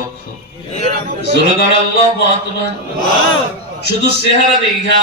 লক্ষ? জোরে বলেন আল্লাহু আকবার। শুধু চেহারা দেখা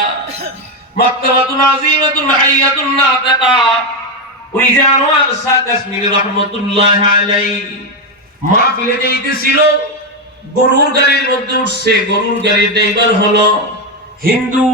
মাকতাবাতুন আযীমাতুন হাইয়াতুন নাতাকা ওই যে আনোয়ার শাহ কাশ্মীরি রহমাতুল্লাহ আলাইহি মাহফিলে যাইতেছিল, গরুর গাড়ির মধ্যে উঠছে, গরুর গাড়ির ড্রাইভার হলো হিন্দু।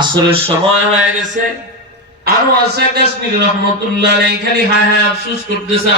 আসরের সময় হয়ে গেছে, আনোয়ার শাহ কাশ্মীরি রহমাতুল্লাহ আলাইহি খালি হায় হায় আফসোস করতেছে,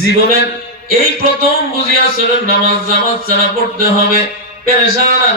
জীবনের এই প্রথম বুঝি আসরের নামাজ জামাত ছাড়া পড়তে হবে, পেরেশান আর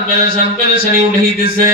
পেরেশানি উঠাইতেছে।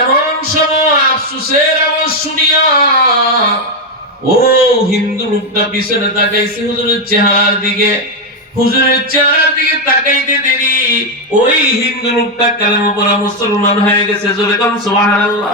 এমন সময় আফসোসের আওয়াজ শুনিয়া ও হিন্দু লোকটা পিছনে তাকাইছে হুজুরের চেহারার দিকে। হুজুরের চেহারার দিকে তাকাইতে দেরি ওই হিন্দু লোকটা কালেমা পড়া মুসলমান হয়ে গেছে। জোরে কাম সুবহানাল্লাহ।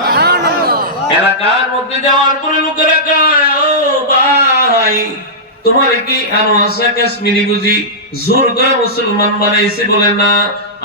এলাকার মধ্যে যাওয়ার পরে লোকেরা কয়, ও ভাই তোমার কি আনোয়ার শাহ কাশ্মীরি বুঝি জোর করে মুসলমান বানাইছে? বলে না,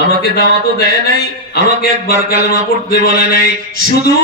আমাকে দাওয়াতও দেয় নাই, আমাকে একবার কালেমা পড়তে বলে নাই, শুধু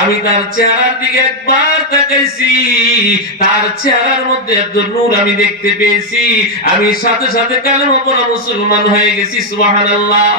আমি তার চেহারার দিকে একবার তাকাইছি, তার চেহারার মধ্যে এত নূর আমি দেখতে পেয়েছি, আমি সাথে সাথে কালেমা পড়া মুসলমান হয়ে গেছি। সুবহানাল্লাহ।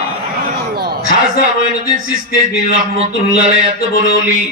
খাজা মঈনুদ্দিন চিশতি রহমাতুল্লাহ আলাইহি এত বড় ওলি,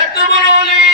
এত বড় ওলি,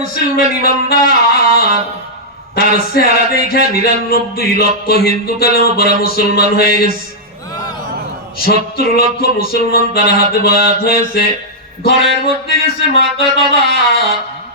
মুসলমান ইমানদার, তার চেহারা দেখে 99 লক্ষ হিন্দু কালেমা পড়া মুসলমান হয়ে গেছে। 70 লক্ষ মুসলমান তার হাতে বায়াত হয়েছে। ঘরের মধ্যে গেছে, মা কয় বাবা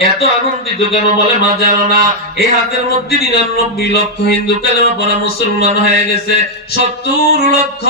এত আনন্দিত কেন? বলে মা জানো না, এই হাতের মধ্যে 99 লক্ষ হিন্দু কালেমা পড়া মুসলমান হয়ে গেছে, 70 লক্ষ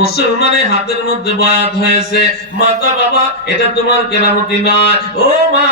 মুসলমানের হাতের মধ্যে বায়াত হয়েছে। মা কয় বাবা এটা তোমার কেরামতি নয়। ও মা,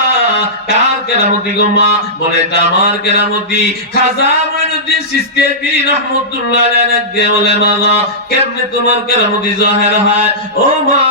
কার কেরামতি গো মা? বলে এটা আমার কেরামতি। খাজা মঈনুদ্দিন চিশতি রহমাতুল্লাহ আলাইহি বলে মা কেমনে তোমার কেরামতি জাহের হয়? ও মা,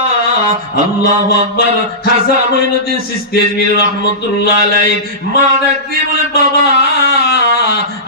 আল্লাহু আকবার। খাজা মঈনুদ্দিন চিশতি রহমাতুল্লাহ আলাইহি মা ডাক দিয়ে বলে বাবা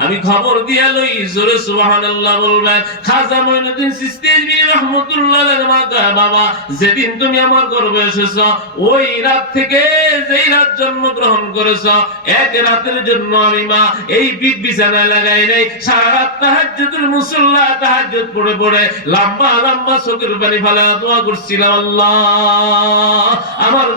আমি খবর দিয়া লই। জোরে সুবহানাল্লাহ বলবেন। খাজা মঈনুদ্দিন চিশতি রহমাতুল্লাহ আলাইহি মা কয় বাবা যেদিন তুমি আমার গর্ভে এসেছো ওই রাত থেকে যেই রাত জন্মগ্রহণ করেছো এক রাতের জন্য আমি মা এই বিছানায় লাগাই নাই, সারা রাত তাহাজ্জুদের মুসল্লা তাহাজ্জুদ পড়ে পড়ে লম্বা লম্বা চোখের পানি ফেলা দোয়া করছিলাম, আল্লাহ আমার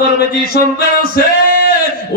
গর্ভে যে সন্তান আছে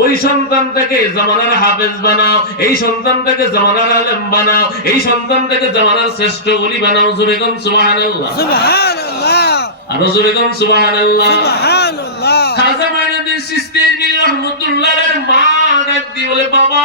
ওই সন্তানটাকে জামানার হাফেজ বানাও, এই সন্তানটাকে জামানার আলেম বানাও, এই সন্তানটাকে জামানার শ্রেষ্ঠ ওলি বানাও। জোরে কোন সুবহানাল্লাহ, সুবহানাল্লাহ, আর জোরে কোন সুবহানাল্লাহ, সুবহানাল্লাহ। খাজা মঈনুদ্দিন চিশতি রহমাতুল্লাহ আলাইহি মা ডাক দিয়ে বলে বাবা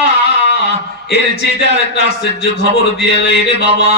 এর চেয়ে আরেকটা আশ্চর্য খবর দিয়ে লই রে বাবা।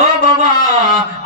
ও বাবা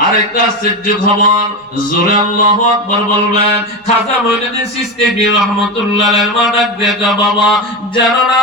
আরেকটা আশ্চর্য খবর। জোরে আল্লাহু আকবার বলবেন। খাজা মঈনুদ্দিন চিশতি রহমাতুল্লাহ আলাইহি মা ডাক দিয়ে বাবা জানো না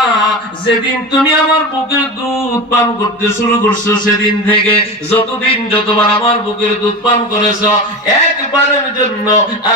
যেদিন তুমি আমার বুকের দুধ পান করতে শুরু করছো সেদিন থেকে যতবার আমার বুকের দুধ পান করেছো একবারের জন্য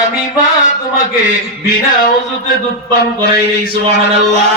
আমি মা তোমাকে বিনা ওযুতে দুধ পান করাই নাই। সুবহানাল্লাহ,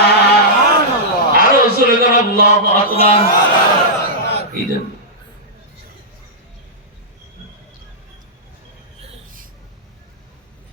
সুবহানাল্লাহ। আরো জোরে বলো আল্লাহু আকবার।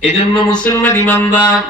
এজন্য মুসলমান ইমানদার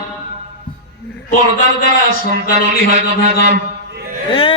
পর্দার দ্বারা সন্তান ওলি হয়। কথা কম,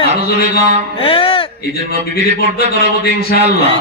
আরো জোরে কম। এজন্য বিবির পর্দা করাবো ইনশাআল্লাহ।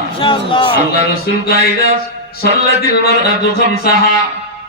আল্লাহ রাসূল কায়দা সাল্লাতিল মারআতু খামসাহা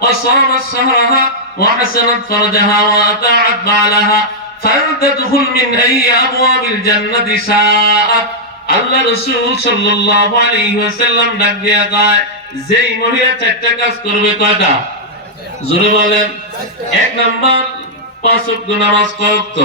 ওয়া সামাত শাহরাহা ওয়া হাসানাত ফারজাহা ওয়া আতাআত বালাহা ফালতাদখুল মিন আইয়ি আবওয়াবিল জান্নাতি শাআত। আল্লাহ রাসূল সাল্লাল্লাহু আলাইহি ওয়াসাল্লাম ডাক দিয়া কয় যেই মহিলা চারটা কাজ করবে, কয়টা? জোরে বলেন। এক নাম্বার 5 ওয়াক্ত নামাজ। কয় ওয়াক্ত?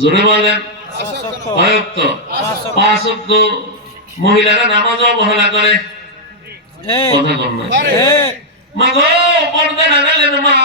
জোরে বলেন। কয় ওয়াক্ত? 5 ওয়াক্ত। মহিলারা নামাজ অবহেলা করে। কথা কম না। মা গো পর্দা লাগালেন মা,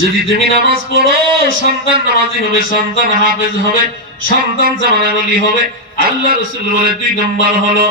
যদি তুমি নামাজ পড়ো সন্তান নামাজি হবে, সন্তান হাফেজ হবে, সন্তান জামানার ওলি হবে। আল্লাহ রাসূল বলে 2 নাম্বার হলো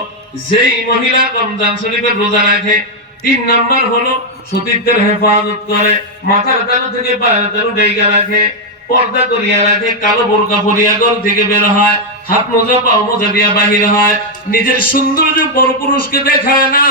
যেই মহিলা রমজান শরীফের রোজা রাখে। 3 নাম্বার হলো সতীত্বের হেফাজত করে, মাথার তালু থেকে পায়ের তালু ঢেকে রাখে, পর্দা করিয়া রাখে, কালো বোরকা পরিয়া ঘর থেকে বের হয়, হাত মোজা পাও মোজা দিয়া বাহির হয়, নিজের সৌন্দর্য বড় পুরুষকে দেখায় না।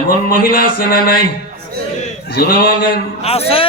এমন মহিলা আছে না নাই? জোরে বলেন। আছে,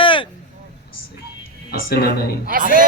আছে না নাই? আছে।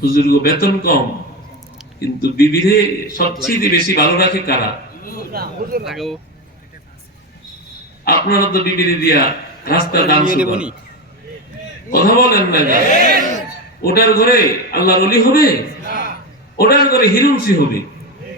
হুজুর গো বেতন কম, কিন্তু বিবিরে সবচেয়ে বেশি ভালো রাখে কারা? আপনারা তো বিবিরে দিয়া রাস্তা দান কথা বলেন না কেন? ওটার ঘরে আল্লাহর ওলি হবে, ওটার ঘরে হিরুমসি হবে,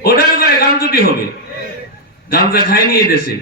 ওটার ঘরে গাঞ্জুটি হবে। গাঞ্জা খায়নি এই দেশে?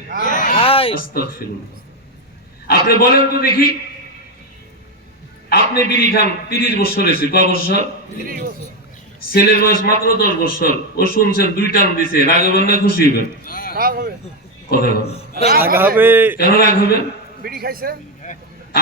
আস্তাগফিরুল্লাহ। আপনি বলেন তো দেখি, আপনি বিড়ি খান 30 বছর হয়েছে, কয় বছর? ছেলের বয়স মাত্র 10 বছর, ও শুনছেন 2 টান দিছে, রাগ হবেন না খুশি হবেন? কথা বলেন। রাগ হবে। কেন রাগ হবেন? বিড়ি খাইছে।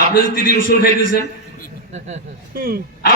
আপনি যে 30 বছর খাইতেছেন,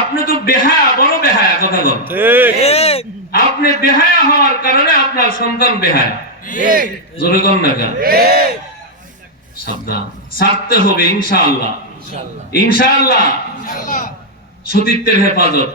আপনি তো বেহায়া, বড় বেহায়া। কথা বলেন। ঠিক। আপনি বেহায়া হওয়ার কারণে আপনার সন্তান বেহায়া। ঠিক। জোরে কোন না কেন? ঠিক। সাবধান, ছাড়তে হবে ইনশাআল্লাহ। ইনশাআল্লাহ। সতীত্বের হেফাজত।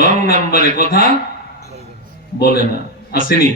রং নাম্বারে কথা বলে না, আসেনি?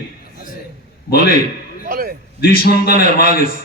বলে 2 সন্তানের মা গেছে,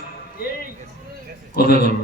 কথা বল।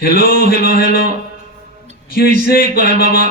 হ্যালো হ্যালো হ্যালো, কি হয়েছে? কয় বাবা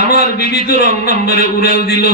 আমার বিবি তো রং নাম্বারে উড়াল দিল।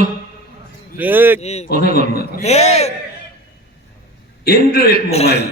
কথা বল না। অ্যান্ড্রয়েড মোবাইল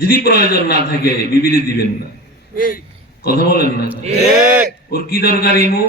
যদি প্রয়োজন না থাকে বিবিরে দিবেন না। কথা বলেন না। ওর কি দরকার ইমো,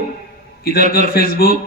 কি দরকার ফেসবুক?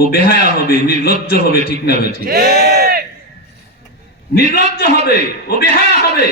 ও বেহায়া হবে, নির্লজ্জ হবে, ঠিক না বেঠিক? নির্লজ্জ হবে, ও বেহায়া হবে।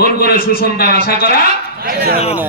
ওর ঘরে সুসন্তান আশা করা যাবে না।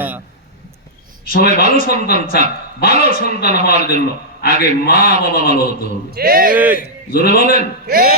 সবাই ভালো সন্তান চান, ভালো সন্তান হওয়ার জন্য আগে মা বাবা ভালো হতে হবে। ঠিক। জোরে বলেন।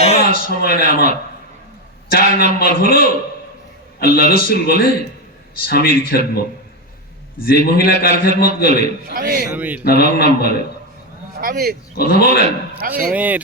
বলার সময় নেই আমার। 4 নাম্বার হলো আল্লাহ রাসূল বলে স্বামীর খেদমত। যে মহিলা কার খেদমত করে? স্বামীর। না রং নাম্বারে? স্বামীর। কথা বলেন। স্বামীর।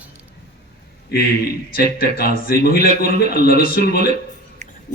এই 4টা কাজ যে মহিলা করবে, আল্লাহ রাসূল বলে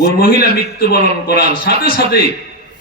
ওই মহিলা মৃত্যুবরণ করার সাথে সাথে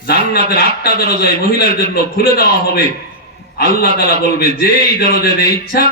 জান্নাতের 8টা দরজা এই মহিলার জন্য খুলে দেওয়া হবে। আল্লাহ তাআলা বলবে যেই দরজা দিয়ে ইচ্ছা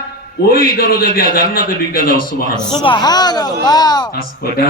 ওই দরজা দিয়ে জান্নাতে ঢুকে যাও। সুবহানাল্লাহ। সুবহানাল্লাহ। কাজ কয়টা?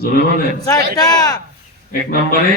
জোরে বলেন। 4টা। 1 নম্বরে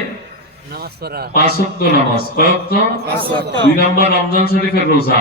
নামাজ পড়া, 5 ওয়াক্ত নামাজ। কয় ওয়াক্ত? 5 ওয়াক্ত। 2 নম্বর রমজান শরীফের রোজা,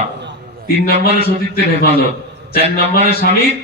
3 নম্বরে সতীত্বের হেফাজত, 4 নম্বরে স্বামীর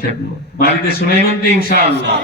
খেদমত। বাড়িতে শুনাইবেন তো ইনশাআল্লাহ।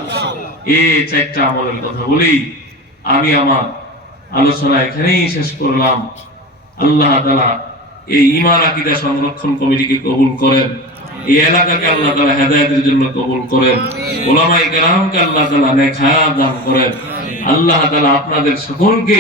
এই 4টা আমলের কথা বলেই আমি আমার আলোচনা এখানেই শেষ করলাম। আল্লাহ তাআলা এই ঈমান আকীদা সংরক্ষণ কমিটিকে কবুল করেন, এই এলাকাকে আল্লাহ তাআলা হেদায়েতের জন্য কবুল করেন, উলামায়ে কেরামকে আল্লাহ তাআলা নেক হায়াত দান করেন। আল্লাহ তাআলা আপনাদের সকলকে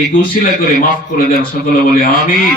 এই উসিলা করে মাফ করে দেন। সকলে বলি আমিন।